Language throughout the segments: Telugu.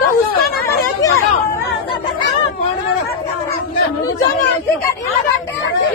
तो उसका नंबर एक ही है।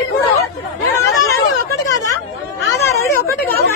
ఇప్పుడు ఆధార్ ఐడి ఒకటి కాదా? ఆధార్ ఐడి ఒకటి కాదా?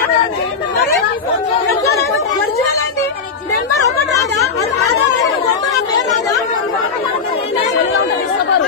ఒరిజినల్ ఐడి నెంబర్ ఒకటి రాదా? ఆధార్ ఐడి కొట్టడం పేరు రాదా?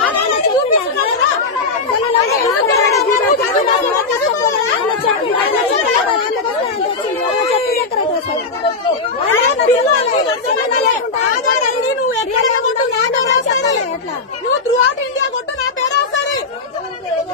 ఆధార్ ఐడి నువ్వు ఎక్కడైనా కొట్టు, నువ్వు త్రూ అవుట్ ఇండియా కొట్టు, నా పేరు వస్తుంది.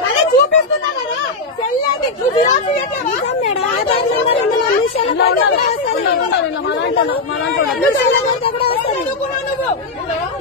అదే చూపిస్తున్నా కదా చెల్లండి, నువ్వు జిరాక్స్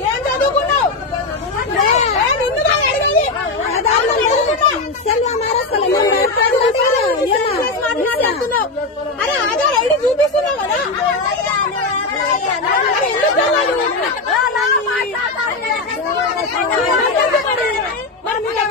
ఏం చదువుకున్నావు? అరే ఆధార్ ఐడి చూపిస్తున్నావు కదా, మరి మీరు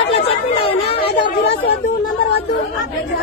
అట్లా చెప్పిండు ఆయన. ఆధార్ జిరాక్స్ వద్దు, నంబర్ వద్దు,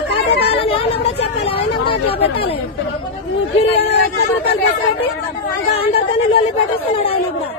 ఖాతా కావాలని ఆయన కూడా చెప్పాలి. ఆయన కూడా అట్లా పెట్టాలి. అందరితో లొల్లి పెట్టిస్తున్నాడు ఆయన కూడా.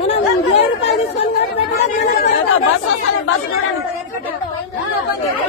మనం 1000 రూపాయలు తీసుకొని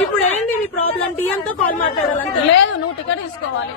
ఇప్పుడు ఏంటి మీ ప్రాబ్లం? టీఎంతో కాల్ మాట్లాడాలంటే లేదు, నువ్వు టికెట్ తీసుకోవాలి.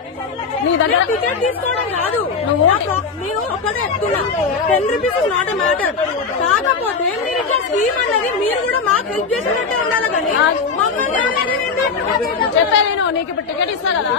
నీ దగ్గర టికెట్ తీసుకోవడం కాదు, నువ్వు నేను ఒక్కటే చెప్తున్నా. 10 rupees is not a matter. కాకపోతే మీరు ఇట్లా స్కీమ్ అన్నది మీరు కూడా మాకు హెల్ప్ చేసినట్టే ఉండాలి. కానీ చెప్పేది నీకు ఇప్పుడు టికెట్ ఇస్తా కదా,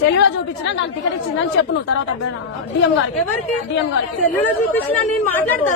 సెల్లులో చూపించినా నాకు టికెట్ ఇచ్చిందని చెప్పు నువ్వు. తర్వాత డిఎం గారికి. ఎవరికి? డిఎం గారికి. సెల్లులో చూపించినా నేను మాట్లాడతా,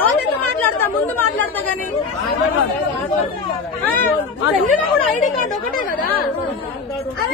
మాట్లాడతా, ముందు మాట్లాడతా. కానీ సెల్లులో కూడా ఐడి కార్డు ఒకటే కదా.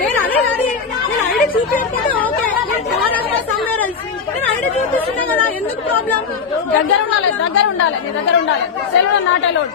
నేను అదే కానీ నేను ఐడి చూపించుకుంటే ఓకే, నేను ఐడి చూపిస్తున్నా కదా, ఎందుకు ప్రాబ్లం? దగ్గర ఉండాలి, నీ దగ్గర ఉండాలి. సెల్లులో నాట్ అలౌడ్.